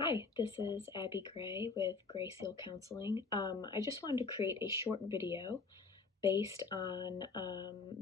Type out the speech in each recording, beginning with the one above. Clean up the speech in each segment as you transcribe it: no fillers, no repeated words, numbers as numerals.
Hi, this is Abby Gray with Gray Seal Counseling. I just wanted to create a short video based on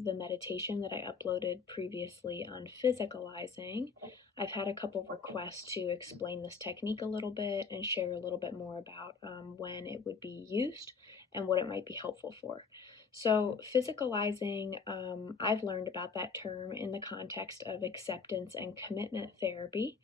the meditation that I uploaded previously on physicalizing. I've had a couple of requests to explain this technique a little bit and share a little bit more about when it would be used and what it might be helpful for. So, physicalizing, I've learned about that term in the context of acceptance and commitment therapy,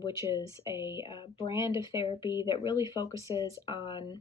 which is a brand of therapy that really focuses on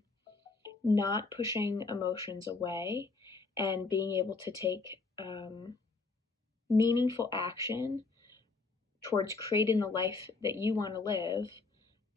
not pushing emotions away and being able to take meaningful action towards creating the life that you want to live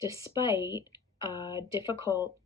despite difficult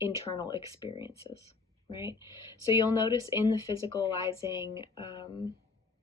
internal experiences, right? So you'll notice in the physicalizing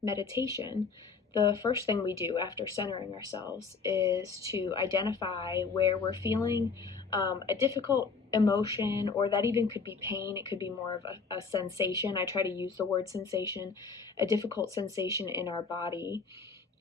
meditation, the first thing we do after centering ourselves is to identify where we're feeling a difficult emotion, or that even could be pain. It could be more of a sensation. I try to use the word sensation, a difficult sensation in our body,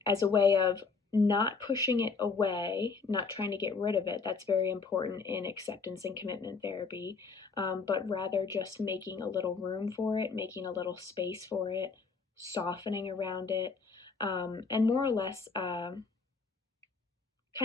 as a way of not pushing it away, not trying to get rid of it. That's very important in acceptance and commitment therapy, but rather just making a little room for it, making a little space for it, softening around it, and more or less, kind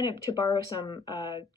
of to borrow some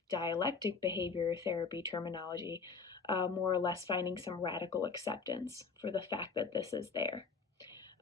dialectic behavior therapy terminology, more or less finding some radical acceptance for the fact that this is there.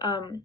Um,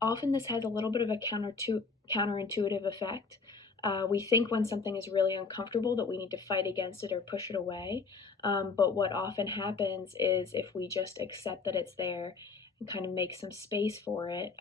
Often this has a little bit of a counterintuitive effect. We think when something is really uncomfortable that we need to fight against it or push it away. But what often happens is if we just accept that it's there and kind of make some space for it,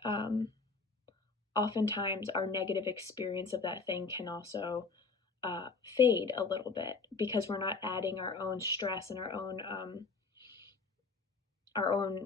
oftentimes our negative experience of that thing can also fade a little bit because we're not adding our own stress and our own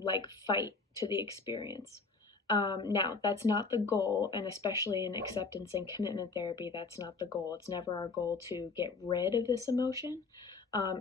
like fight to the experience. Now, that's not the goal, and especially in acceptance and commitment therapy, that's not the goal. It's never our goal to get rid of this emotion.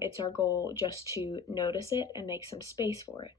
It's our goal just to notice it and make some space for it.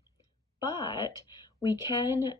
But we can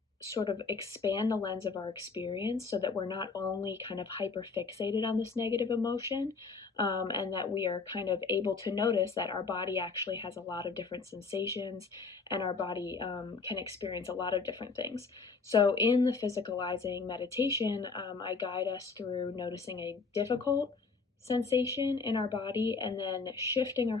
sort of expand the lens of our experience so that we're not only kind of hyper fixated on this negative emotion, and that we are kind of able to notice that our body actually has a lot of different sensations and our body can experience a lot of different things. So, in the physicalizing meditation, I guide us through noticing a difficult sensation in our body and then shifting our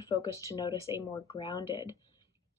focus to notice a more grounded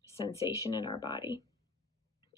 sensation in our body.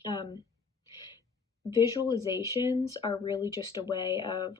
Um, Visualizations are really just a way of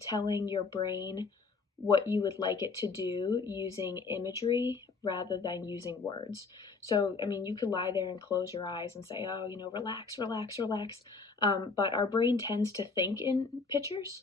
telling your brain what you would like it to do using imagery rather than using words. So, I mean, you could lie there and close your eyes and say, oh, relax, relax, relax. But our brain tends to think in pictures,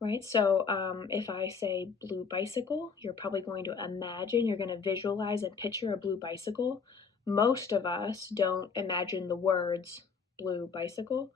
right? So, if I say blue bicycle, you're probably going to imagine, you're going to visualize and picture a blue bicycle. Most of us don't imagine the words blue bicycle.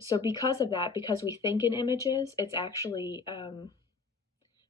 So because of that, because we think in images, it's actually,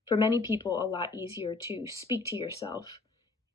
for many people, a lot easier to speak to yourself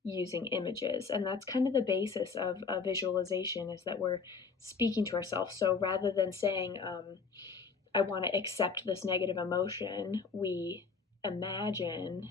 using images. And that's kind of the basis of a visualization, is that we're speaking to ourselves. So rather than saying, I want to accept this negative emotion, we imagine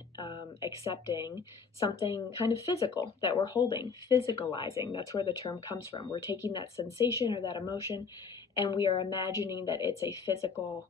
accepting something kind of physical that we're holding. Physicalizing, that's where the term comes from. We're taking that sensation or that emotion and we are imagining that it's a physical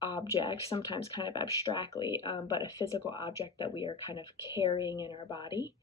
object, sometimes kind of abstractly, but a physical object that we are kind of carrying in our body.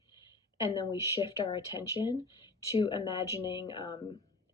And then we shift our attention to imagining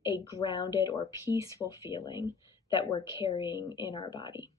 a grounded or peaceful feeling that we're carrying in our body.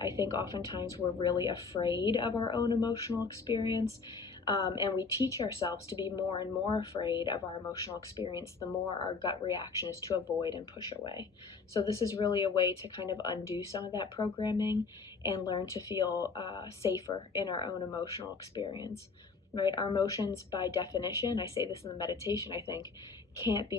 I think oftentimes we're really afraid of our own emotional experience, and we teach ourselves to be more and more afraid of our emotional experience the more our gut reaction is to avoid and push away. So, this is really a way to kind of undo some of that programming and learn to feel safer in our own emotional experience. Right? Our emotions, by definition, I say this in the meditation, I think, can't be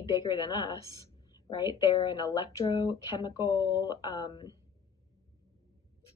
bigger than us. Right? They're an electrochemical,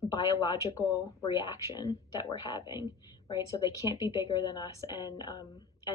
biological reaction that we're having, right? So they can't be bigger than us, and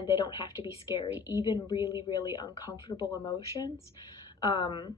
they don't have to be scary. Even really, really uncomfortable emotions, um,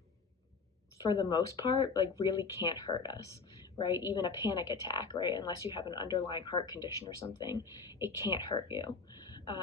for the most part, like really can't hurt us, right? Even a panic attack, right? Unless you have an underlying heart condition or something, it can't hurt you.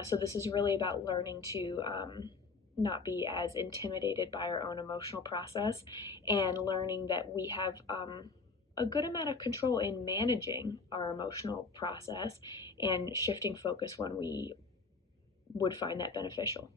So this is really about learning to not be as intimidated by our own emotional process, and learning that we have a good amount of control in managing our emotional process and shifting focus when we would find that beneficial.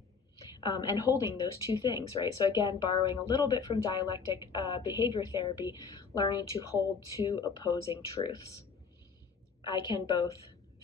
And holding those two things, right? So, again, borrowing a little bit from dialectic behavior therapy, learning to hold two opposing truths. I can both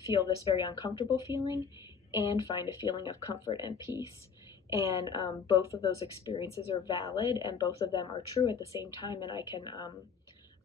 feel this very uncomfortable feeling and find a feeling of comfort and peace. And both of those experiences are valid, and both of them are true at the same time. And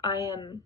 I am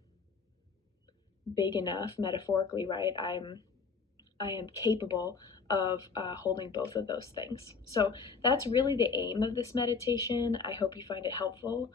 big enough, metaphorically, right? I am capable of holding both of those things. So that's really the aim of this meditation. I hope you find it helpful.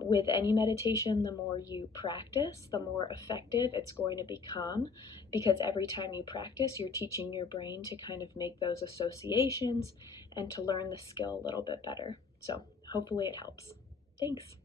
With any meditation, the more you practice, the more effective it's going to become, because every time you practice, you're teaching your brain to kind of make those associations and to learn the skill a little bit better. So hopefully it helps. Thanks.